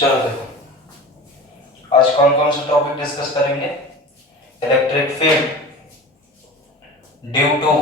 चलो देखो, आज कौन कौन से टॉपिक डिस्कस करेंगे। Electric field due to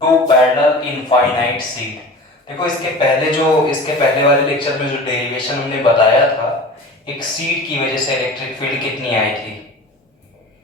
two parallel infinite sheet. देखो इसके पहले वाले लेक्चर में जो डेरिवेशन हमने बताया था, एक सीट की वजह से इलेक्ट्रिक फील्ड कितनी आई थी,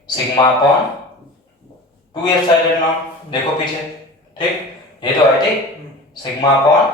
सिग्मा अपॉन 2 एप्सिलॉन नॉट। देखो पीछे, ठीक, ये तो आई थी सिग्मा अपॉन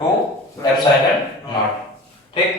2 एप्सिलॉन नॉट, ठीक।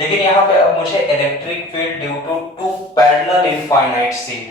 लेकिन यहाँ पे अब मुझे electric field due to two parallel infinite sheet.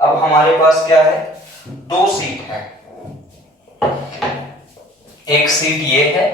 अब हमारे पास क्या है, दो सीट है। एक सीट ये है,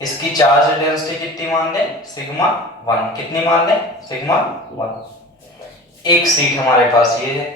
इसकी चार्ज डेंसिटी कितनी मान लें, सिग्मा 1। कितनी मान लें, सिग्मा 1। एक सीट हमारे पास ये है,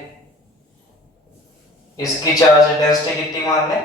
इसकी चार्ज डेंसिटी कितनी मान लें,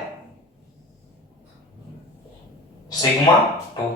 सिग्मा 2,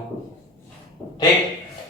ठीक।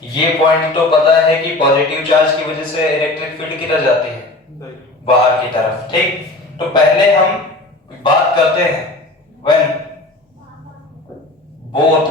ये पॉइंट तो पता है कि पॉजिटिव चार्ज की वजह से इलेक्ट्रिक फील्ड किधर जाती है, बाहर की तरफ, ठीक। तो पहले हम बात करते हैं when both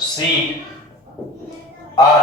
sheet are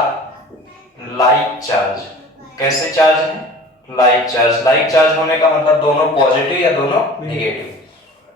like charge. कैसे चार्ज है, लाइक चार्ज। लाइक चार्ज होने का मतलब दोनों पॉजिटिव या दोनों नेगेटिव।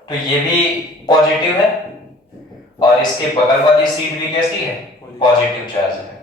तो ये भी पॉजिटिव है और इसके बगल वाली सीट भी कैसी है, पॉजिटिव चार्ज है।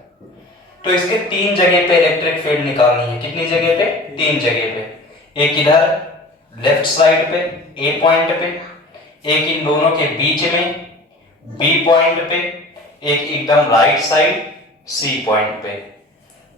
तो इसके तीन जगह पे इलेक्ट्रिक फील्ड निकालनी है। कितनी जगह पे, तीन जगह पे। एक इधर लेफ्ट साइड पे ए पॉइंट पे, एक इन दोनों के बीच में बी पॉइंट पे, एक एकदम राइट साइड सी पॉइंट पे।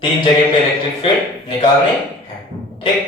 तीन जगह पे इलेक्ट्रिक फील्ड निकालने हैं, ठीक।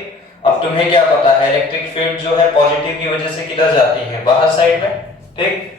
अब तुम्हें क्या पता है, इलेक्ट्रिक फील्ड जो है पॉजिटिव की वजह से किधर जाती है, बाहर साइड में, ठीक।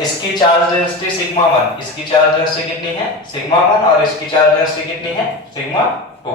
इसकी चार्ज डेंसिटी सिग्मा 1, इसकी चार्ज डेंसिटी कितनी है, सिग्मा 1, और इसकी चार्ज डेंसिटी कितनी है, सिग्मा 2।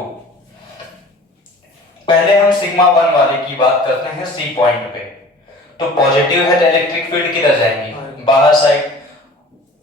पहले हम सिग्मा 1 वाले की बात करते हैं सी पॉइंट पे। तो पॉजिटिव है तो इलेक्ट्रिक फील्ड किधर जाएंगी, बाहर साइड।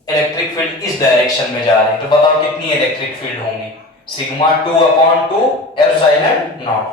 इलेक्ट्रिक फील्ड इस डायरेक्शन में जा रही है, तो बताओ कितनी इलेक्ट्रिक फील्ड होंगी, सिग्मा 2/2 एप्सिलॉन नॉट,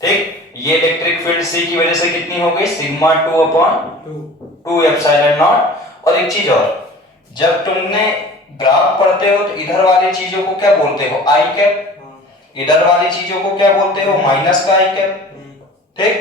ठीक। ये इलेक्ट्रिक फील्ड सी की वजह से कितनी हो गई, सिग्मा 2/2 एप्सिलॉन नॉट। और एक चीज और, जब तुमने ग्राफ पढ़ते हो तो इधर वाली चीजों को क्या बोलते हो, आई कैप। इधर वाली चीजों को क्या बोलते हो, माइनस का आई कैप, ठीक।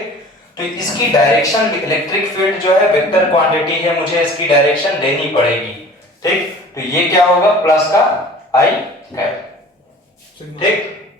तो इसकी डायरेक्शन, इलेक्ट्रिक फील्ड जो है वेक्टर क्वांटिटी है, मुझे इसकी डायरेक्शन लेनी पड़ेगी, ठीक। तो ये क्या होगा, प्लस का आई कैप, ठीक।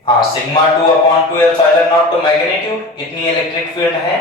हाँ, सिग्मा 2/2 एप्सिलॉन नॉट तो मैग्नीट्यूड, इतनी इलेक्ट्रिक फील्ड है,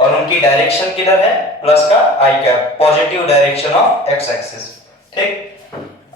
और उनकी डायरेक्शन किधर है, प्लस का I cap, positive direction of X axis, ठीक।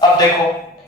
अब देखो,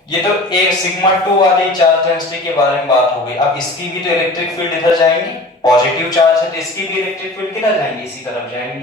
ये तो एक सिग्मा 2 वाली चार्ज डेंसिटी के बारे में बात हो गई। अब इसकी भी तो इलेक्ट्रिक फील्ड इधर जाएंगी, पॉजिटिव चार्ज है तो इसकी भी इलेक्ट्रिक फील्ड किधर जाएंगी, इसी तरफ जाएंगी।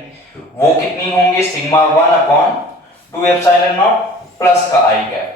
वो कितनी होंगी, सिग्मा 1/2 एप्सिलॉन नॉट प्लस का आई कैप।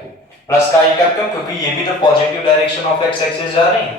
प्लस का आई कैप क्यों, क्योंकि ये भी तो positive direction of X axis जा रही है।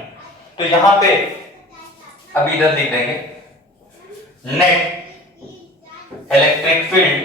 तो यहां पे अभी इधर लिख देंगे, net electric field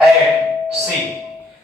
at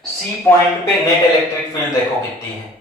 C point पे नेट इलेक्ट्रिक फील्ड देखो कितनी है।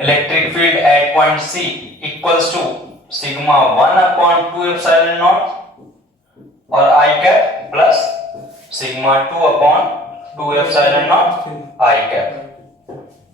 Electric field at point C equals to sigma 1/2 epsilon naught और I cap plus sigma 2/2 epsilon naught I cap,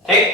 ठीक।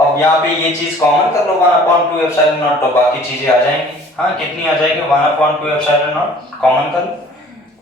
अब यहाँ पे ये चीज कॉमन कर लो, 1/2 एप्सिलॉन नॉट, तो बाकी चीजें आ जाएंगी। हाँ, कितनी आ जाएगी, 1/2 एप्सिलॉन नॉट कॉमन कर लो,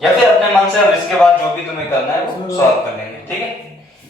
या फिर अपने मन से अब इसके बाद जो भी तुम्हें करना है वो सॉल्व कर लेंगे, ठीक है।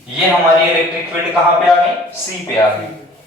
ये हमारी इलेक्ट्रिक फील्ड कहाँ पे आ गई, सी पे आ गई,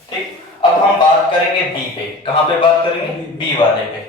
ठीक। अब हम बात करेंगे बी पे। कहाँ पे बात करेंगे, बी वाले पे।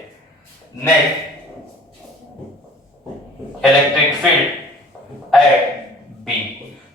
Net electric field at B.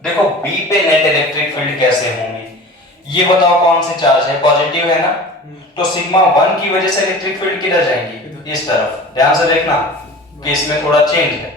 देखो बी पे नेट इलेक्ट्रिक फील्ड कैसे होंगी, ये बताओ, कौन से चार्ज है, पॉजिटिव है ना, तो सिग्मा 1 की वजह से इलेक्ट्रिक फील्ड किधर जाएंगी, इस तरफ। ध्यान से देखना कि इसमें थोड़ा चेंज है।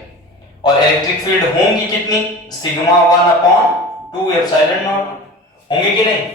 और इलेक्ट्रिक फील्ड होंगी कितनी, सिग्मा 1/2 एप्सिलॉन नॉट होंगी कि नहीं।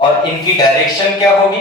और इनकी डायरेक्शन क्या होगी,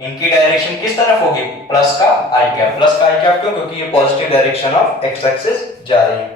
इनकी डायरेक्शन किस तरफ होगी, प्लस का आई कैप। प्लस का आई कैप क्यों, क्योंकि ये positive direction of X axis जा रही है।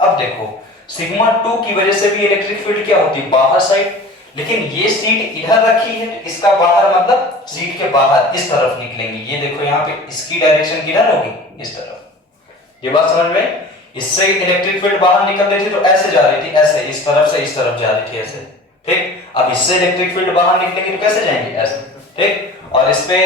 अब देखो, सिग्मा 2 की वजह से भी इलेक्ट्रिक फील्ड क्या होती है, बाहर साइड। लेकिन ये सीट इधर रखी है, इसका बाहर मतलब सीट के बाहर इस तरफ निकलेंगी। ये देखो यहाँ पे इसकी डायरेक्शन किधर होगी, इस तरफ। ये बात समझ में, इससे इलेक्ट्रिक फील्ड बाहर निकल रही थी तो ऐसे जा रही थी, ऐसे इस तरफ से इस तरफ जा रही थी, ऐसे। ठीक, अब इससे इलेक्ट्रिक फील्ड बाहर निकलेंगे तो कैसे जाएंगे, ऐसे, ठीक। और इस पे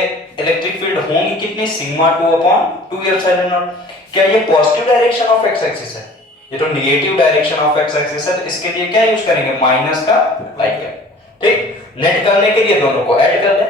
इलेक्ट्रिक फील्ड होंगी कितनी, सिग्मा 2 अपॉन 2 एप्सिलॉन नॉट। क्या ये positive direction of X axis है, ये तो negative direction of X axis है, तो इसके लिए क्या यूज करेंगे, माइनस का आई कैप, ठीक। नेट करने के लिए दोनों को ऐड कर दें,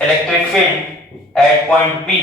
electric field at point B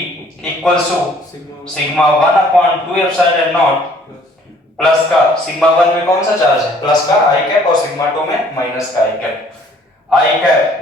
equals to sigma 1 upon 2 epsilon naught plus का सिग्मा 1 में कौन सा चार्ज है, प्लस का आई कैप, और सिग्मा 2 में माइनस का I cap, I cap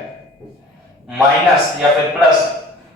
minus या फिर plus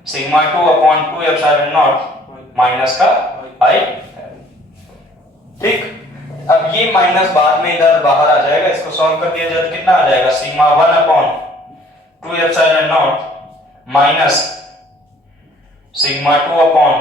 sigma 2 upon 2 epsilon naught minus का आई, ठीक। अब ये माइनस बाद में इधर बाहर आ जाएगा, इसको सॉल्व कर दिया जाए तो कितना आ जाएगा, sigma 1 upon 2 epsilon naught minus sigma 2 upon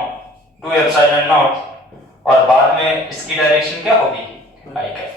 2 epsilon naught, और बाद में इसकी डायरेक्शन क्या होगी, आई कैप,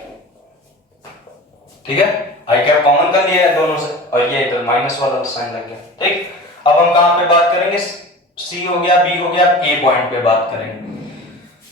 ठीक है। आई कैप कॉमन कर लिया है दोनों से, और ये इधर माइनस वाला साइन लग गया, ठीक। अब हम कहां पे बात करेंगे, सी हो गया, बी हो गया, ए पॉइंट पे बात करेंगे।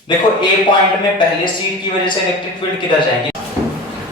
देखो ए पॉइंट में पहले सीड की वजह से इलेक्ट्रिक फील्ड किधर जाएंगे,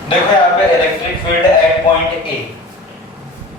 देखो यहाँ पे electric field at point A,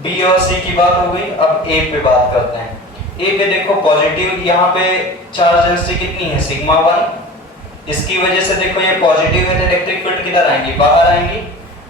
B और सी की बात हो गई, अब ए पे बात करते हैं। ए पे देखो पॉजिटिव, यहाँ पे चार्ज डेंसिटी कितनी है, सिग्मा 1, इसकी वजह से देखो ये पॉजिटिव है, इलेक्ट्रिक फील्ड किधर आएंगी, बाहर आएंगी,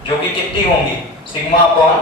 जो कि कितनी होंगी, सिग्मा अपॉन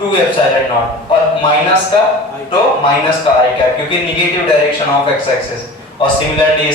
2 एप्सिलॉन नॉट, और माइनस का तो माइनस का आई कैप, क्योंकि negative direction of X axis, और सिमिलरली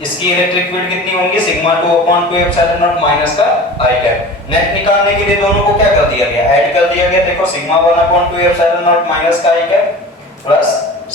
इसकी इलेक्ट्रिक फील्ड कितनी होंगी, sigma 2 upon 2 epsilon naught minus का आई कैप। नेट निकालने के लिए दोनों को क्या कर दिया गया, ऐड कर दिया गया, देखो sigma 1 upon 2 epsilon naught minus का I cap plus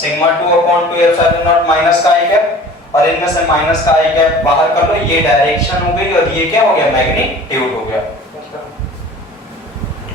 sigma 2 upon 2 epsilon naught minus का आई कैप, और इनमें से माइनस का आई कैप बाहर कर लो, ये डायरेक्शन हो गई, और ये क्या हो गया, मैग्नीट्यूड हो गया,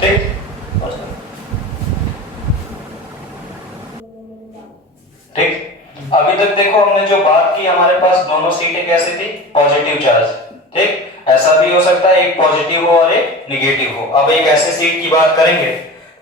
ठीक। ठीक, अभी तक देखो हमने जो बात की, हमारे पास दोनों सीटें कैसी थी, पॉजिटिव चार्ज, ठीक। ऐसा भी हो सकता है एक पॉजिटिव हो और एक नेगेटिव हो। अब एक ऐसे सीट की बात करेंगे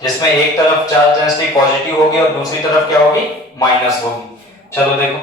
जिसमें एक तरफ चार्ज डेंसिटी पॉजिटिव होगी और दूसरी तरफ क्या होगी, माइनस होगी। चलो देखो,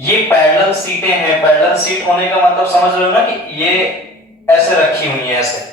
ये पैरेलल सीटें हैं, पैरेलल सीट होने का मतलब समझ रहे हो ना, कि ये ऐसे रखी हुई है, ऐसे।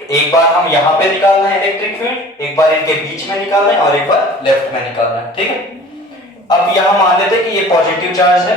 एक बार हम यहाँ पे निकालना है इलेक्ट्रिक फील्ड, एक बार इनके बीच में निकालना है, और एक बार लेफ्ट में निकालना है, ठीक है। अब यहाँ मान लेते हैं कि ये पॉजिटिव चार्ज है,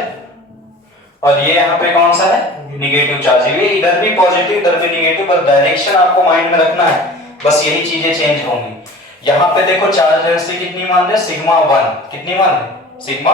और ये यहाँ पे कौन सा है, नेगेटिव चार्ज है। ये इधर भी पॉजिटिव, इधर भी नेगेटिव, पर डायरेक्शन आपको माइंड में रखना है, बस यही चीजें चेंज होंगी। यहाँ पे देखो चार्ज डेंसिटी कितनी मान ले, सिग्मा 1, कितनी मान ले, सिग्मा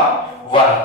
1,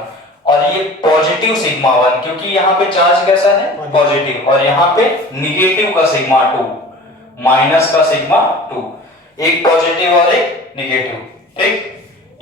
और ये पॉजिटिव सिग्मा 1, क्योंकि यहाँ पे चार्ज कैसा है, पॉजिटिव, और यहाँ पे नेगेटिव का सिग्मा 2, माइनस का सिग्मा 2, एक पॉजिटिव और एक नेगेटिव, ठीक।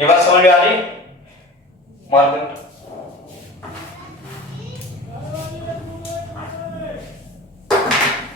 ये बात समझ में आ रही, मार दो,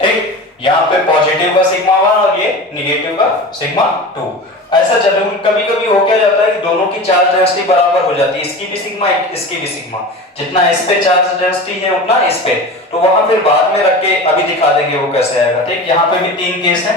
ठीक। यहाँ पे पॉजिटिव का सिग्मा 1 और ये नेगेटिव का सिग्मा 2। ऐसा जरूर कभी कभी हो क्या जाता है कि दोनों की चार्ज डेंसिटी बराबर हो जाती है, इसकी भी सिग्मा इसकी भी सिग्मा, जितना इस पे चार्ज डेंसिटी है उतना इस पे, तो वहां फिर बाद में रख के अभी दिखा देंगे वो कैसे आएगा, ठीक। यहाँ पे भी 3 केस है,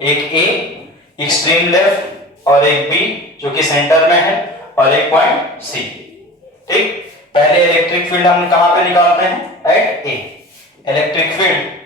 एक ए एक्सट्रीम लेफ्ट, और एक बी जो कि सेंटर में है, और एक पॉइंट सी, ठीक। पहले इलेक्ट्रिक फील्ड हम कहां पे निकालते हैं, at A, electric field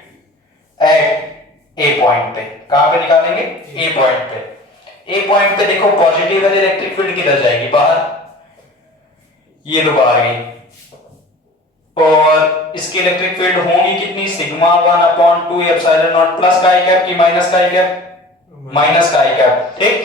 at A point पे, कहां पे निकालेंगे, ए पॉइंट पे। ए पॉइंट पे देखो पॉजिटिव वाली इलेक्ट्रिक फील्ड किधर जाएगी, बाहर, ये लो बाहर गई, और इसकी इलेक्ट्रिक फील्ड होगी कितनी, sigma 1 upon 2 epsilon naught plus का आई कैप की माइनस का आई कैप, माइनस का आई कैप, ठीक।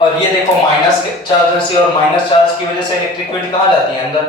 और ये देखो माइनस चार्ज से और माइनस चार्ज की वजह से इलेक्ट्रिक फील्ड कहां जाती है, अंदर।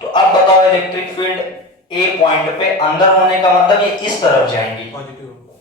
तो अब बताओ इलेक्ट्रिक फील्ड ए पॉइंट पे अंदर होने का मतलब ये इस तरफ जाएंगी,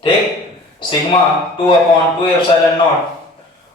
ठीक। सिग्मा 2 अपॉन 2 एप्सिलॉन नॉट,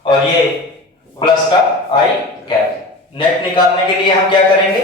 और ये प्लस का आई कैप। नेट निकालने के लिए हम क्या करेंगे,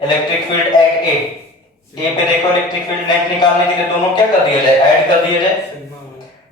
इलेक्ट्रिक फील्ड एट ए पे देखो इलेक्ट्रिक फील्ड नेट निकालने के लिए दोनों क्या कर दिया जाए, ऐड कर दिया जाए,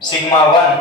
sigma 1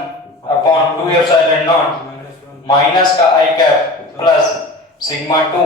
upon 2 epsilon naught minus का I cap plus sigma 2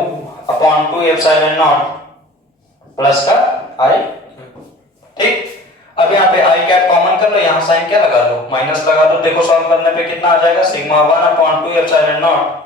upon 2 epsilon naught plus का आई, ठीक। अब यहाँ पे आई कैप कॉमन कर लो, यहाँ साइन क्या लगा दो, माइनस लगा दो। देखो सॉल्व करने पे कितना आ जाएगा, sigma 1 upon 2 epsilon naught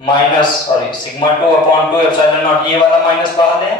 minus, sorry sigma 2 upon 2 epsilon not, ये वाला माइनस बाहर ले,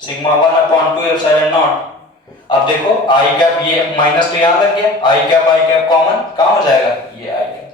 सिग्मा 1 अपॉन 2 एप्सिलॉन नॉट अब देखो आई कैप, ये माइनस तो यहां लग गया, आई कैप कॉमन कहां हो जाएगा, ये आई कैप।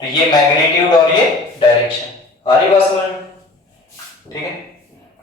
तो ये मैग्नीट्यूड और ये डायरेक्शन। आ रही बात समझ में? ठीक है।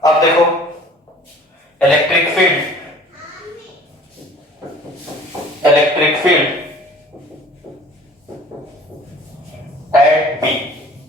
अब देखो इलेक्ट्रिक फील्ड एट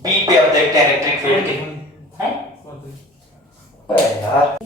बी पे अब देखते हैं इलेक्ट्रिक फील्ड की हैं यार।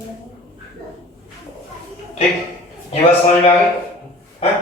ठीक, ये बात समझ में आ गई हैं।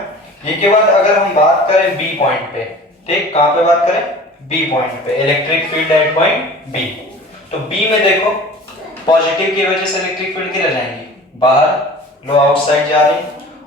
ये के बाद अगर हम बात करें बी पॉइंट पे, ठीक, कहां पे बात करें, बी पॉइंट पे, electric field at point B. तो बी में देखो पॉजिटिव की वजह से इलेक्ट्रिक फील्ड किधर जाएंगी, बाहर, लो आउटसाइड जा रही,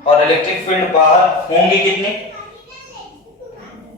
और इलेक्ट्रिक फील्ड बाहर होंगी कितनी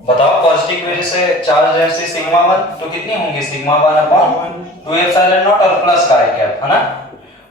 बताओ, पॉजिटिव की वजह से चार्ज डेंसिटी सिग्मा 1, तो कितनी होंगी, सिग्मा 1 अपॉन 2 एप्सिलॉन नॉट और प्लस का आई कैप, है ना।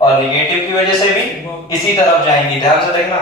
और नेगेटिव की वजह से भी इसी तरफ जाएंगी, ध्यान से देखना,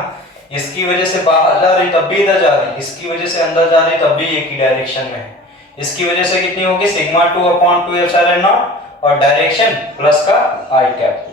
इसकी वजह से बाहर जा रही तब भी इधर जा रही, इसकी वजह से अंदर जा रही तब भी एक ही डायरेक्शन में है। इसकी वजह से कितनी होगी, सिग्मा 2 अपॉन 2 एप्सिलॉन नॉट और डायरेक्शन प्लस का आई कैप।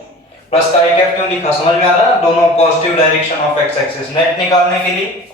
प्लस का आई कैप क्यों लिखा, समझ में आ रहा है, दोनों positive direction of X axis. Net निकालने के लिए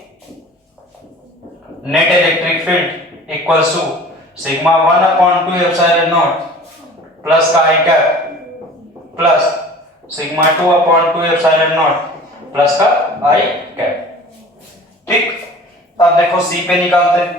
net electric field equals to sigma 1 upon 2 epsilon naught plus का I cap plus sigma 2 upon 2 epsilon naught plus का आई कैप। ठीक, अब देखो सी पे निकालते हैं,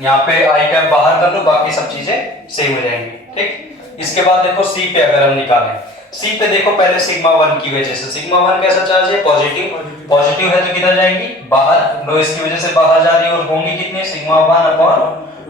यहाँ पे आई कैप बाहर कर लो, बाकी सब चीजें सेम हो जाएंगी। ठीक, इसके बाद देखो सी पे अगर हम निकालें, सी पे देखो पहले सिग्मा 1 की वजह से, सिग्मा 1 कैसा चार्ज है, पॉजिटिव है तो किधर जाएंगी, बाहर, लो इसकी वजह से बाहर जा रही है और होंगी कितने, sigma 1 upon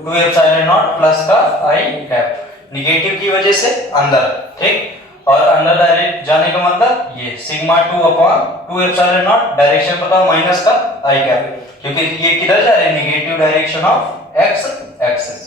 2 epsilon naught plus का आई कैप। नेगेटिव की वजह से अंदर, ठीक, और अंदर डायरेक्ट जाने का मतलब ये sigma 2 upon 2 epsilon not, direction बताओ माइनस का आई कैप, क्योंकि ये किधर जा रहे हैं, negative direction of X axis.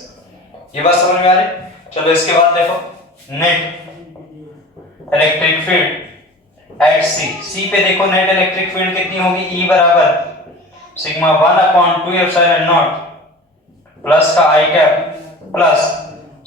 ये बात समझ में आ रही। चलो इसके बाद देखो net electric field at C, C पे देखो नेट इलेक्ट्रिक फील्ड कितनी होगी, ई बराबर sigma 1 upon 2 epsilon naught plus का I cap plus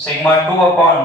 sigma 2 upon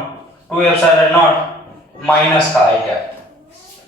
2 epsilon naught minus का आई कैप।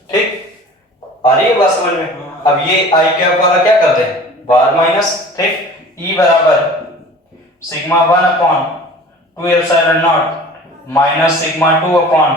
ठीक, आ रही है बात समझ में। अब ये आई कैप वाला क्या कर दे, बाहर माइनस, ठीक, ई बराबर sigma 1 upon 2 epsilon naught minus sigma 2 upon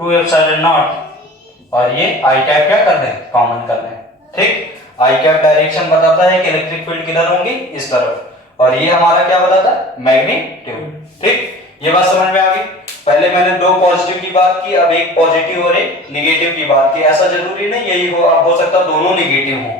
2 epsilon naught, और ये आई कैप क्या कर दें, कॉमन कर दें। ठीक, आई कैप डायरेक्शन बताता है कि इलेक्ट्रिक फील्ड किधर होंगी, इस तरफ, और ये हमारा क्या बताता है, मैग्नीट्यूड। ठीक, ये बात समझ में आ गई। पहले मैंने दो पॉजिटिव की बात की, अब एक पॉजिटिव और एक नेगेटिव की बात की। ऐसा जरूरी नहीं यही हो सकता दोनों नेगेटिव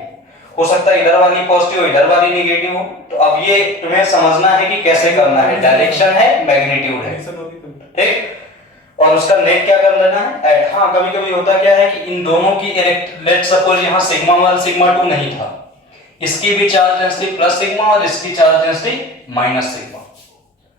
हो सकता है इधर वाली पॉजिटिव इधर वाली नेगेटिव हो। तो अब ये तुम्हें समझना है कि कैसे करना है, डायरेक्शन है, मैग्नीट्यूड है, ठीक, और उसका नेट क्या कर लेना है, ऐड। हाँ, कभी कभी होता क्या है कि इन दोनों की लेट सपोज यहाँ सिग्मा 1 सिग्मा 2 नहीं था, इसकी भी चार्ज डेंसिटी प्लस सिग्मा और इसकी चार्ज डेंसिटी माइनस सिग्मा।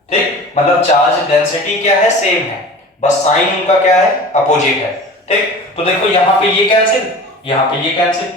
ठीक, मतलब चार्ज डेंसिटी क्या है, सेम है, बस साइन उनका क्या है, अपोजिट है। ठीक, तो देखो यहाँ पे ये कैंसिल, यहाँ पे ये कैंसिल,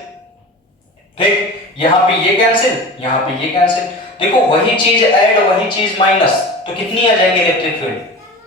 ठीक, यहाँ पे ये कैंसिल, यहाँ पे ये कैंसिल। देखो वही चीज ऐड वही चीज माइनस, तो कितनी आ जाएगी इलेक्ट्रिक फील्ड,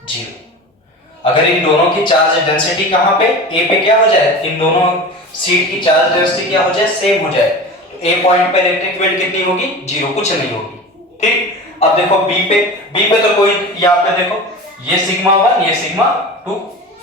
0। अगर इन दोनों की चार्ज डेंसिटी कहां पे, ए पे क्या हो जाए, इन दोनों सीट की चार्ज डेंसिटी क्या हो जाए, सेम हो जाए, तो ए पॉइंट पे इलेक्ट्रिक फील्ड कितनी होगी, 0, कुछ नहीं होगी। ठीक, अब देखो बी पे तो कोई, यहाँ पे देखो ये सिग्मा 1 ये सिग्मा 2,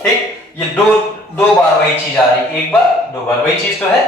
ठीक, ये दो बार वही चीज आ रही, एक बार दो बार वही चीज तो है।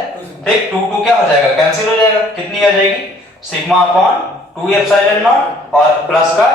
ठीक, 2 क्या हो जाएगा, कैंसिल हो जाएगा, कितनी आ जाएगी, सिग्मा अपॉन 2 एप्सिलॉन नॉट और प्लस का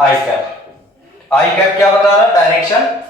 आई कैप। आई कैप क्या बता रहा है, डायरेक्शन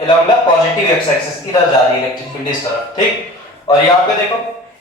मतलब पॉजिटिव एक्स एक्सिस, इधर जा रही है इलेक्ट्रिक फील्ड इस तरफ। ठीक, और यहाँ पे देखो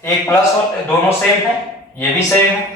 एक प्लस हो, दोनों सेम है, ये भी सेम है,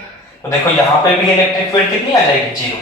तो देखो यहाँ पे भी इलेक्ट्रिक फील्ड कितनी आ जाएगी, 0।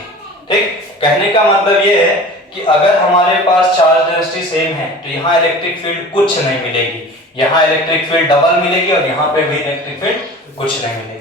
ठीक, कहने का मतलब ये है कि अगर हमारे पास चार्ज डेंसिटी सेम है तो यहाँ इलेक्ट्रिक फील्ड कुछ नहीं मिलेगी, यहाँ इलेक्ट्रिक फील्ड डबल मिलेगी और यहाँ पे भी इलेक्ट्रिक फील्ड कुछ नहीं मिलेगी।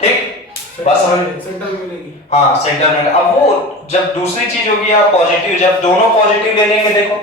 ठीक, बस सेंटर में मिलेगी, हाँ सेंटर में। अब वो जब दूसरी चीज होगी आप पॉजिटिव, जब दोनों पॉजिटिव ले लेंगे, देखो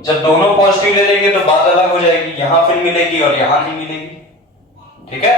जब दोनों पॉजिटिव ले लेंगे तो बात अलग हो जाएगी, यहाँ फिर मिलेगी और यहाँ नहीं मिलेगी। ठीक है,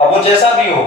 अब वो जैसा भी हो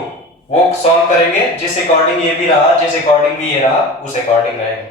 वो सॉल्व करेंगे, जिस अकॉर्डिंग ये भी रहा, जिस अकॉर्डिंग भी ये रहा, उस अकॉर्डिंग रहेगा।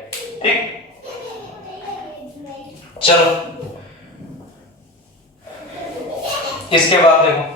ठीक, चलो इसके बाद देखो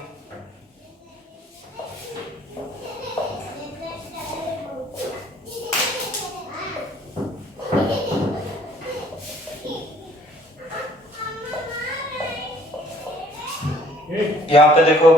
यहां पे देखो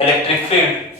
electric field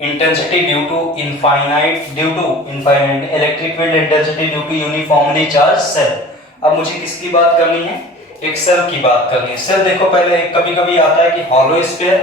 intensity due to infinite electric field intensity due to uniformly charge shell. अब मुझे किसकी बात करनी है, एक सेल की बात करनी है। सेल देखो पहले कभी कभी आता है कि हॉलो स्फीयर,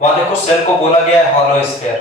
वहां देखो सेल को बोला गया है हॉलो स्फीयर,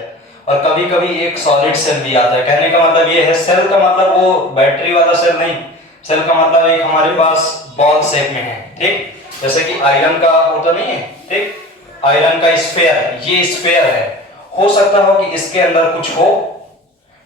और कभी कभी एक सॉलिड सेल भी आता है। कहने का मतलब ये है, सेल का मतलब वो बैटरी वाला सेल नहीं, सेल का मतलब एक हमारे पास बॉल शेप में है, ठीक, जैसे कि आयरन का होता नहीं है, ठीक, आयरन का स्फीयर, ये स्फीयर है। हो सकता हो कि इसके अंदर कुछ हो,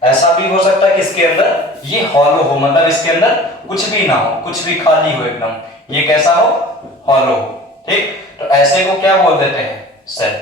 ऐसा भी हो सकता है कि इसके अंदर ये हॉलो हो, मतलब इसके अंदर कुछ भी ना हो, कुछ भी खाली हो एकदम, ये कैसा हो, हॉलो, ठीक। तो ऐसे को क्या बोल देते हैं, सेल,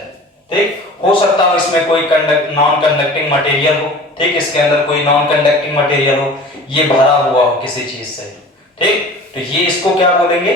ठीक। हो सकता हो इसमें कोई नॉन कंडक्टिंग मटेरियल हो, ठीक, इसके अंदर कोई नॉन कंडक्टिंग मटेरियल हो, ये भरा हुआ हो किसी चीज से, ठीक। तो ये इसको क्या बोलेंगे,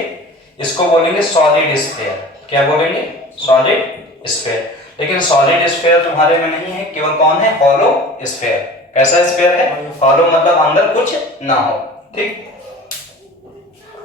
इसको बोलेंगे सॉलिड स्फीयर। क्या बोलेंगे, सॉलिड स्फीयर। लेकिन सॉलिड स्फीयर तुम्हारे में नहीं है, केवल कौन है, हॉलो स्फीयर। कैसा स्फीयर है, हॉलो मतलब अंदर कुछ ना हो, ठीक।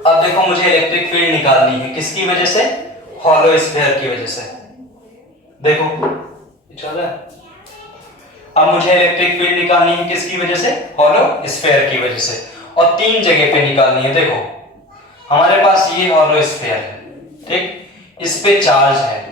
अब देखो मुझे इलेक्ट्रिक फील्ड निकालनी है, किसकी वजह से, हॉलो स्फीयर की वजह से। देखो चल रहा है। अब मुझे इलेक्ट्रिक फील्ड निकालनी है किसकी वजह से, हॉलो स्फीयर की वजह से, और तीन जगह पे निकालनी है। देखो हमारे पास ये हॉलो स्फीयर है, ठीक, इस पे चार्ज है,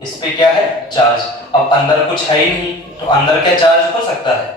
इस पे क्या है, चार्ज। अब अंदर कुछ है ही नहीं, तो अंदर क्या चार्ज हो सकता है,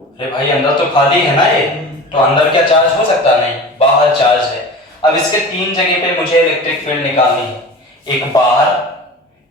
अरे भाई अंदर तो खाली है ना ये, तो अंदर क्या चार्ज हो सकता नहीं, बाहर चार्ज है। अब इसके तीन जगह पे मुझे इलेक्ट्रिक फील्ड निकालनी है, एक बाहर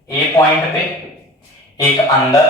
ए पॉइंट पे, एक अंदर,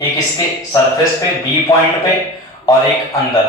एक इसके सरफेस पे बी पॉइंट पे, और एक अंदर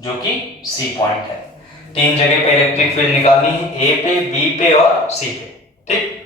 जो कि सी पॉइंट है। तीन जगह पे इलेक्ट्रिक फील्ड निकालनी है, ए पे, बी पे और सी पे, ठीक।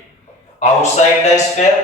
Outside the sphere,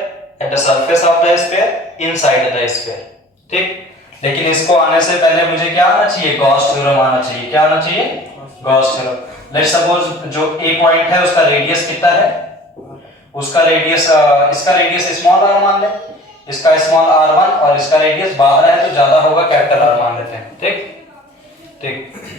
at the surface of the sphere, inside the sphere, ठीक। लेकिन इसको आने से पहले मुझे क्या आना चाहिए, गॉस थ्योरम आना चाहिए। क्या आना चाहिए, गॉस थ्योरम। लेट्स सपोज जो ए पॉइंट है उसका रेडियस कितना है, उसका रेडियस, इसका रेडियस स्मॉल आर मान ले, इसका स्मॉल r1, और इसका रेडियस बाहर है तो ज्यादा होगा, कैपिटल R मान लेते हैं, ठीक, ठीक।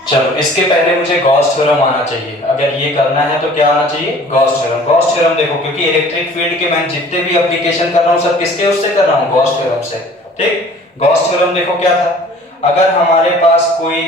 चलो इसके पहले मुझे गॉस थ्योरम आना चाहिए। अगर ये करना है तो क्या आना चाहिए, गॉस थ्योरम। गॉस थ्योरम देखो, क्योंकि इलेक्ट्रिक फील्ड के मैं जितने भी एप्लीकेशन कर रहा हूं सब किसके उससे कर रहा हूं, गॉस थ्योरम से, ठीक। गॉस थ्योरम देखो क्या था, अगर हमारे पास कोई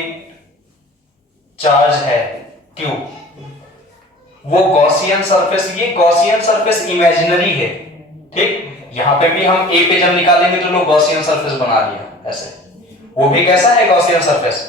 चार्ज है Q, वो गॉसियन सरफेस, ये गॉसियन सरफेस इमेजिनरी है, ठीक। यहां पे भी हम ए पे जब निकालेंगे तो लोग गॉसियन सरफेस बना लिया ऐसे, वो भी कैसा है गॉसियन सरफेस,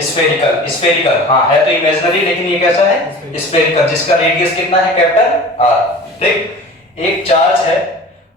स्फेरिकल, स्फेरिकल, हाँ है तो इमेजिनरी, लेकिन ये कैसा है, स्फेरिकल, जिसका रेडियस कितना है, कैपिटल R, ठीक। एक चार्ज है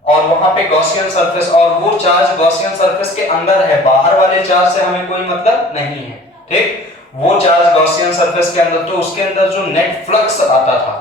और वहां पे गॉसियन सरफेस, और वो चार्ज गॉसियन सरफेस के अंदर है, बाहर वाले चार्ज से हमें कोई मतलब नहीं है, ठीक। वो चार्ज गॉसियन सरफेस के अंदर, तो उसके अंदर जो नेट फ्लक्स आता था,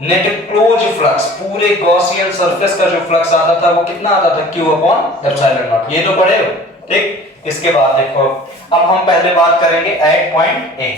नेट क्लोज फ्लक्स, पूरे गॉसियन सरफेस का जो फ्लक्स आता था वो कितना आता था, Q अपॉन एप्सिलॉन नॉट। ये तो पढ़े हो, ठीक। इसके बाद देखो, अब हम पहले बात करेंगे at point A,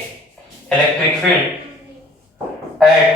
electric field at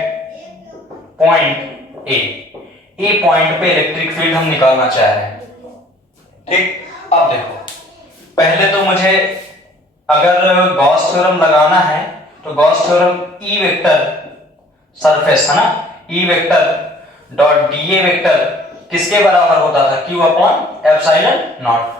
point A point पे इलेक्ट्रिक फील्ड हम निकालना चाह रहे हैं, ठीक। अब देखो पहले तो मुझे अगर गॉस थ्योरम लगाना है तो Gauss theorem E vector surface है ना, E vector dot dA vector किसके बराबर होता था, Q अपॉन एप्सिलॉन नॉट।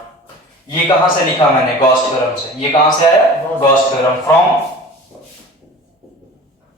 ये कहां से लिखा मैंने, गॉस थ्योरम से। ये कहां से आया, Gauss theorem,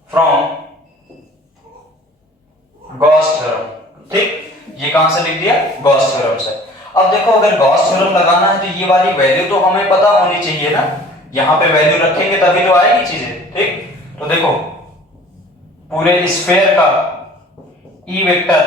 from Gauss theorem, ठीक। ये कहां से लिख दिया, गॉस थ्योरम से। अब देखो अगर गॉस थ्योरम लगाना है तो ये वाली वैल्यू तो हमें पता होनी चाहिए ना, यहां पे वैल्यू रखेंगे तभी तो आएगी चीजें, ठीक। तो देखो पूरे स्फीयर का E vector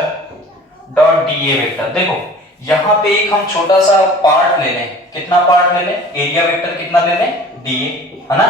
dot dA vector, देखो यहां पे एक हम छोटा सा पार्ट ले लें, कितना पार्ट ले लें, एरिया वेक्टर कितना ले लें, dA, है ना।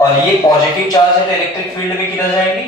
और ये पॉजिटिव चार्ज है तो इलेक्ट्रिक फील्ड भी किधर जाएगी,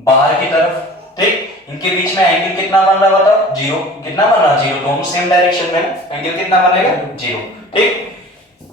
बाहर की तरफ, ठीक। इनके बीच में एंगल कितना बन रहा बताओ, जीरो। कितना बन रहा, जीरो, दोनों सेम डायरेक्शन में ना, एंगल कितना बनेगा, जीरो, ठीक।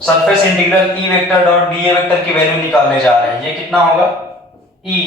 Surface integral E vector dot dA vector की वैल्यू निकालने जा रहे हैं, ये कितना होगा, E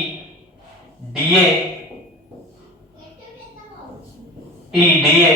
dA E D A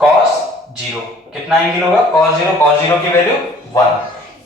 cos 0, कितना एंगल होगा कॉस 0, कॉस 0 की वैल्यू 1,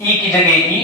ई की जगह ई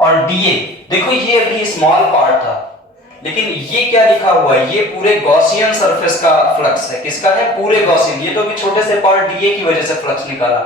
और डी ए, देखो ये अभी स्मॉल पार्ट था लेकिन ये क्या लिखा हुआ है, ये पूरे गॉसियन सरफेस का फ्लक्स है, किसका है पूरे गॉसियन, ये तो भी छोटे से पार्ट डी ए की वजह से फ्लक्स निकाला,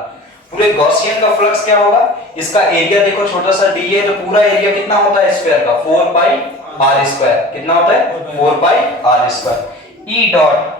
पूरे गॉसियन का फ्लक्स क्या होगा, इसका एरिया देखो छोटा सा डी ए, तो पूरा एरिया कितना होता है स्क्वायर का 4 पाई आर स्क्वायर, कितना होता है 4 pi R square, E dot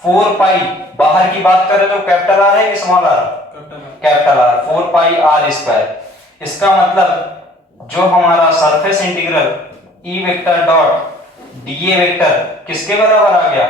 4 pi बाहर की बात करें तो कैपिटल आर है small r, capital R 4 pi R square, इसका मतलब जो हमारा surface integral E vector dot d A vector किसके बराबर आ गया,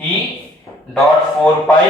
E dot 4 pi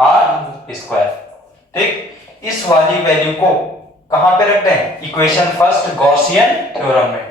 R square, ठीक। इस वाली वैल्यू को कहां पे रखते हैं, इक्वेशन फर्स्ट गॉसियन थ्योरम में,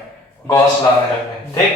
गॉस लॉ में रखते हैं, ठीक।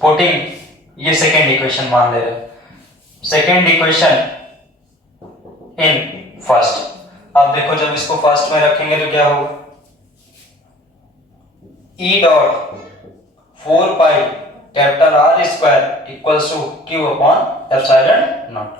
पुटिंग ये सेकेंड इक्वेशन मान ले रहे, सेकेंड इक्वेशन इन फर्स्ट, अब देखो जब इसको फर्स्ट में रखेंगे तो क्या होगा, E dot 4 pi capital R square equals to Q upon epsilon naught,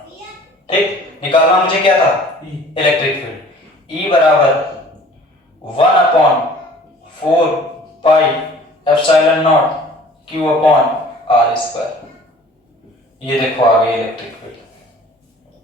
ठीक। निकालना मुझे क्या था इलेक्ट्रिक फील्ड, ई बराबर 1 upon 4 pi epsilon naught Q upon R square, ये देखो आ गई इलेक्ट्रिक फील्ड,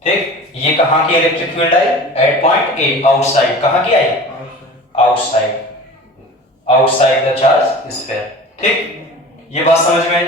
ठीक। ये कहां की इलेक्ट्रिक फील्ड आई, एट पॉइंट ए आउटसाइड, कहां की आई outside, outside the charge sphere, ठीक। ये बात समझ में आई,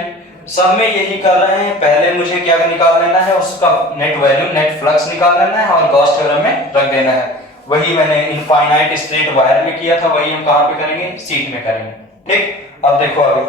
सब में यही कर रहे हैं, पहले मुझे क्या निकाल लेना है उसका नेट वैल्यू, नेट फ्लक्स निकाल लेना है और गॉस थ्योरम में रख देना है, वही मैंने इनफाइनाइट स्ट्रेट वायर में किया था, वही हम कहां पे करेंगे शीट में करेंगे, ठीक। अब देखो आगे,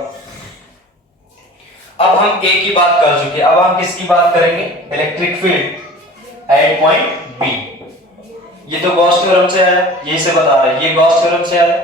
अब हम ए की बात कर चुके, अब हम किसकी बात करेंगे, electric field at point B, ये तो गॉस थ्योरम से आया, ये से बता रहे हैं ये गॉस थ्योरम से आया,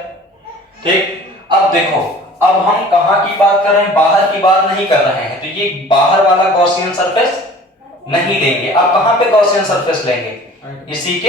ठीक। अब देखो अब हम कहां की बात कर रहे हैं, बाहर की बात नहीं कर रहे हैं, तो ये बाहर वाला गॉसियन सरफेस नहीं लेंगे, अब कहां पे गॉसियन सरफेस लेंगे, इसी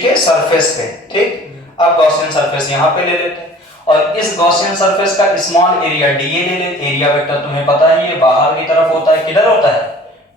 के सरफेस पे, ठीक। अब गॉसियन सरफेस यहां पे ले लेते हैं और इस गॉसियन सरफेस का स्मॉल एरिया डीए ले लेते, एरिया वेक्टर तुम्हें पता है ये बाहर की तरफ होता है, किधर होता है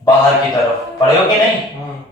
बाहर की तरफ, पढ़े हो कि नहीं,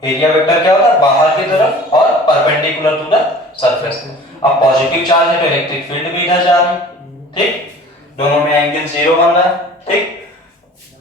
एरिया वेक्टर क्या होता है बाहर की तरफ और परपेंडिकुलर टू द सरफेस, अब पॉजिटिव चार्ज है तो इलेक्ट्रिक फील्ड भी इधर जा रही है, ठीक, दोनों में एंगल 0 बन रहा है, ठीक।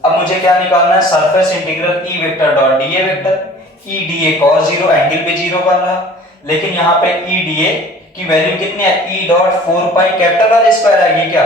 अब मुझे क्या निकालना है, surface integral E vector dot d A vector, E D A cos 0 angle भी 0 बन रहा, लेकिन यहाँ पे ई डी ए की वैल्यू कितनी है, ई dot 4 pi capital R square आएगी क्या,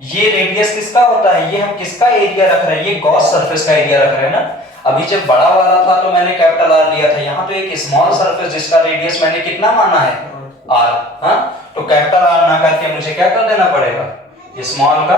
ये रेडियस किसका होता है, ये हम किसका एरिया रख रहे हैं, ये गॉस सरफेस का एरिया रख रहे हैं ना, अभी जब बड़ा वाला था तो मैंने कैपिटल आर लिया था, यहाँ तो एक स्मॉल सरफेस जिसका रेडियस मैंने कितना माना है आर, हाँ तो कैपिटल आर ना करके मुझे क्या कर देना पड़ेगा स्मॉल का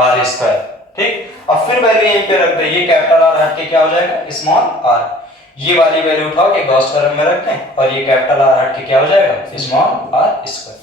आर स्क्वायर, ठीक। अब फिर वैल्यू यहीं पे रख दे, ये कैपिटल आर हट के क्या हो जाएगा स्मॉल आर, ये वाली वैल्यू उठाओ के गॉस थ्योरम में रखते हैं और ये कैपिटल आर हट के क्या हो जाएगा स्मॉल आर स्क्वायर,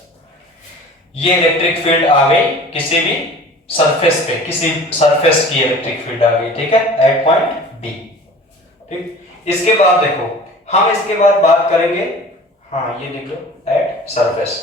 ये इलेक्ट्रिक फील्ड आ गई किसी भी सरफेस पे, किसी सरफेस की इलेक्ट्रिक फील्ड आ गई, ठीक है एट पॉइंट डी, ठीक। इसके बाद देखो हम इसके बाद बात करेंगे, हाँ ये देख लो एट सरफेस,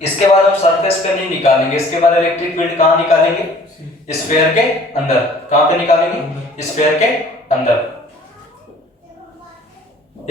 इसके बाद हम सरफेस पे नहीं निकालेंगे, इसके बाद इलेक्ट्रिक फील्ड कहां निकालेंगे स्फीयर के अंदर, कहां पे निकालेंगे स्फीयर के अंदर,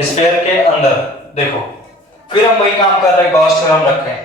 स्फीयर के अंदर, देखो फिर हम वही काम कर रहे हैं, गॉस थ्योरम रखे,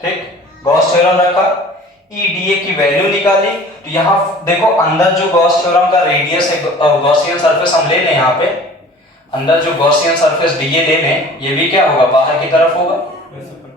ठीक, गॉस थ्योरम रखा, ई डी ए की वैल्यू निकाली, तो यहाँ देखो अंदर जो गॉस थ्योरम का रेडियस है, गॉसियन सरफेस हम ले लें, यहाँ पे अंदर जो गॉसियन सरफेस डी ए ले लें, ये भी क्या होगा बाहर की तरफ होगा,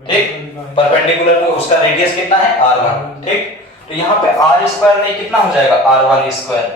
ठीक, परपेंडिकुलर को उसका रेडियस कितना है r1, ठीक, तो यहाँ पे r स्क्वायर नहीं कितना हो जाएगा r1 स्क्वायर,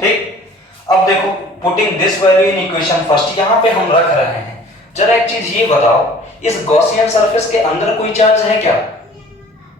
ठीक। अब देखो putting this value in equation first, यहाँ पे हम रख रहे हैं, जरा एक चीज ये बताओ इस गॉसियन सरफेस के अंदर कोई चार्ज है क्या,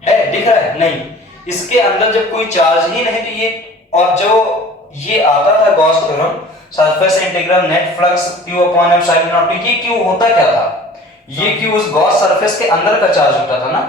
है दिख रहा है नहीं, इसके अंदर जब कोई चार्ज ही नहीं तो ये, और जो ये आता था Gauss theorem surface integral net flux q upon epsilon not, ये q होता क्या था, ये q उस गॉस सरफेस के अंदर का चार्ज होता था ना,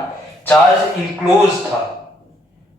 चार्ज इंक्लोज था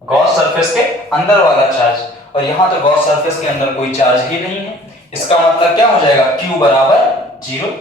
गॉस सरफेस के अंदर वाला चार्ज, और यहां तो गॉस सरफेस के अंदर कोई चार्ज ही नहीं है, इसका मतलब क्या हो जाएगा q बराबर 0,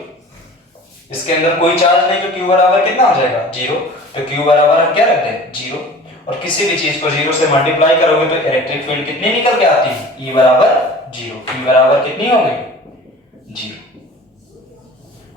इसके अंदर कोई चार्ज नहीं तो q बराबर कितना हो जाएगा 0, तो q बराबर हम क्या रखते हैं 0, और किसी भी चीज को जीरो से मल्टीप्लाई करोगे तो इलेक्ट्रिक फील्ड कितनी निकल के आती है, E बराबर जीरो। E बराबर कितनी हो गई, जीरो।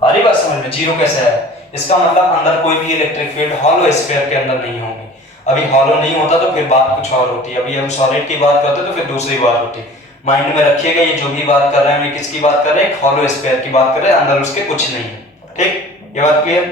आ रही बात समझ में, जीरो कैसे है, इसका मतलब अंदर कोई भी इलेक्ट्रिक फील्ड हॉलो स्फीयर के अंदर नहीं होंगे। अभी हॉलो नहीं होता तो फिर बात कुछ और होती है, अभी हम सॉलिड की बात करते तो फिर दूसरी बात होती है। माइंड में रखिएगा, ये जो भी बात कर रहे हैं, मैं किसकी बात कर रहे हैं, हॉलो स्फीयर की बात कर रहे हैं, अंदर उसके कुछ नहीं है। ठीक, ये बात क्लियर,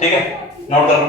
ठीक है, नोट कर लो।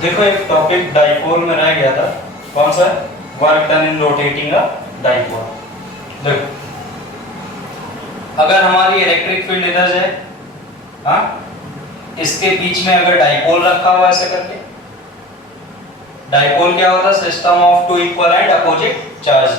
देखो एक टॉपिक डाइपोल में रह गया था, कौन सा, work done in rotating a dipole. देखो अगर हमारी इलेक्ट्रिक फील्ड इधर जाए, हाँ, इसके बीच में अगर डाइपोल रखा हुआ ऐसे करके, डाइपोल क्या होता है, system of two equal and opposite charge.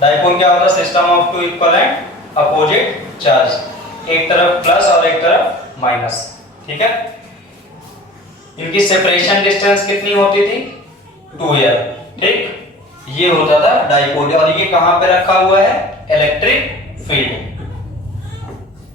Dipole क्या होता है, system of two equal and opposite charge, एक तरफ प्लस और एक तरफ माइनस, ठीक है। इनकी सेपरेशन डिस्टेंस कितनी होती थी, 2l, ठीक, ये होता था डाइपोल। और ये कहां पे रखा हुआ है, इलेक्ट्रिक फील्ड,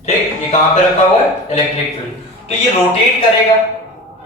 ठीक, ये कहां पे रखा हुआ है, इलेक्ट्रिक फील्ड। तो ये रोटेट करेगा,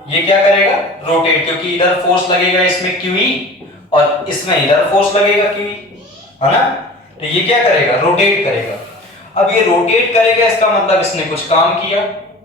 ये क्या करेगा, रोटेट, क्योंकि इधर फोर्स लगेगा इसमें QE और इसमें इधर फोर्स लगेगा QE, है ना। तो ये क्या करेगा, रोटेट करेगा। अब ये रोटेट करेगा, इसका मतलब इसने कुछ काम किया,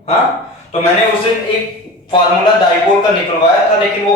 हाँ। तो मैंने उस दिन एक फार्मूला डाइपोल का निकलवाया था, लेकिन वो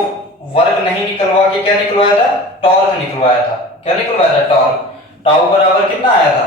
वर्क नहीं निकलवा के क्या निकलवाया था, टॉर्क निकलवाया था। क्या निकलवाया था, टॉर्क। टाउ बराबर कितना आया था,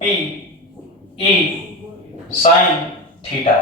P E sin थीटा,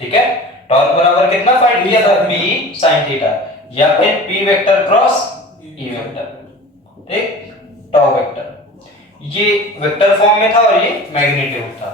ठीक है। टॉर्क बराबर कितना फाइंड किया था, P sin थीटा, या फिर P vector cross E vector, ठीक, टाउ वेक्टर। ये वेक्टर फॉर्म में था और ये मैग्नीट्यूड था।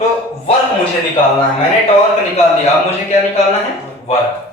तो वर्क मुझे निकालना है, मैंने टॉर्क निकाल लिया, अब मुझे क्या निकालना है, वर्क।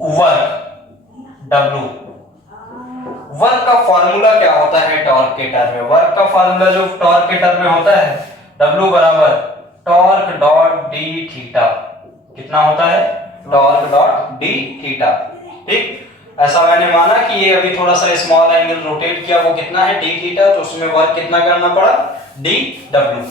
वर्क W, वर्क का फॉर्मूला क्या होता है टॉर्क के टर्म में, वर्क का फॉर्मूला जो टॉर्क के टर्म में होता है, W बराबर टॉर्क डॉट डी थीटा। कितना होता है, टॉर्क डॉट डी थीटा, ठीक। ऐसा मैंने माना कि ये अभी थोड़ा सा स्मॉल एंगल रोटेट किया, वो कितना है, डी थीटा, तो उसमें वर्क कितना करना पड़ा, डी डब्ल्यू,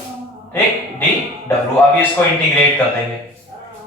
ठीक, डी डब्ल्यू। अब इसको इंटीग्रेट कर देंगे,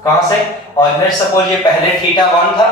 कहां से, और लेट्स सपोज ये पहले थीटा 1 था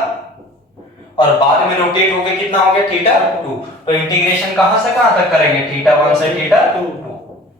और बाद में रोटेट होके कितना हो गया, थीटा 2। तो इंटीग्रेशन कहां से कहां तक करेंगे, थीटा 1 से थीटा 2,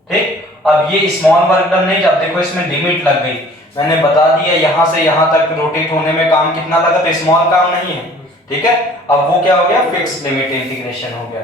ठीक। अब ये स्मॉल वर्क डन नहीं, जब देखो इसमें लिमिट लग गई, मैंने बता दिया यहां से यहां तक रोटेट होने में काम कितना लगा, तो स्मॉल काम नहीं है, ठीक है। अब वो क्या हो गया, फिक्स लिमिट इंटीग्रेशन हो गया।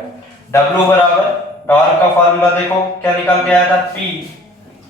W बराबर टॉर्क का फार्मूला देखो क्या निकल के आया था, P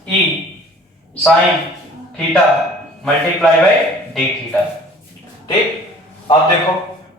E sin theta multiply by d theta, ठीक। अब देखो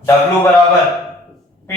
W बराबर P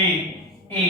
E,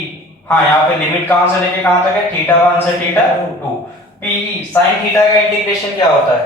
हाँ यहाँ पे लिमिट कहां से लेके कहां तक है, थीटा 1 से theta 2। P E sin theta का इंटीग्रेशन क्या होता है,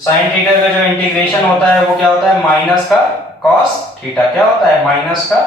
sin थीटा का जो इंटीग्रेशन होता है वो क्या होता है, माइनस का cos थीटा, क्या होता है, माइनस का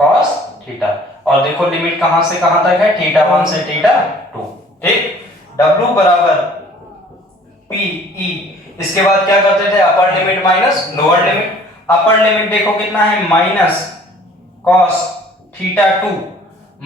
cos थीटा। और देखो लिमिट कहां से कहां तक है, थीटा 1 से थीटा 2, ठीक। W बराबर P E, इसके बाद क्या करते थे, upper limit minus lower limit. Upper limit देखो कितना है, माइनस cos थीटा 2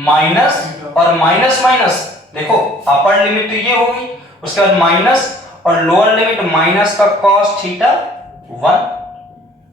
माइनस और माइनस माइनस, देखो अपर लिमिट तो ये होगी, उसके बाद माइनस और लोअर लिमिट माइनस का cos थीटा 1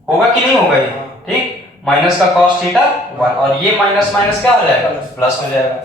होगा कि नहीं होगा ये, ठीक, माइनस का cos थीटा 1, और ये माइनस माइनस क्या हो जाएगा, प्लस हो जाएगा।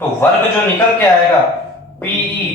तो वर्ग जो निकल के आएगा PE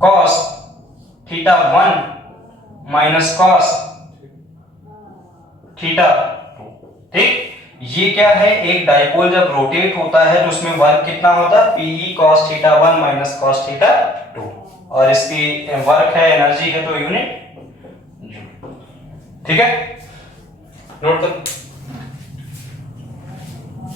cos theta 1 minus cos theta 2, ठीक। ये क्या है, एक डाइपोल जब रोटेट होता है तो उसमें वर्क कितना होता है, PE cos theta 1 minus cos theta 2, और इसकी वर्क है, एनर्जी है तो यूनिट, ठीक है, नोट कर।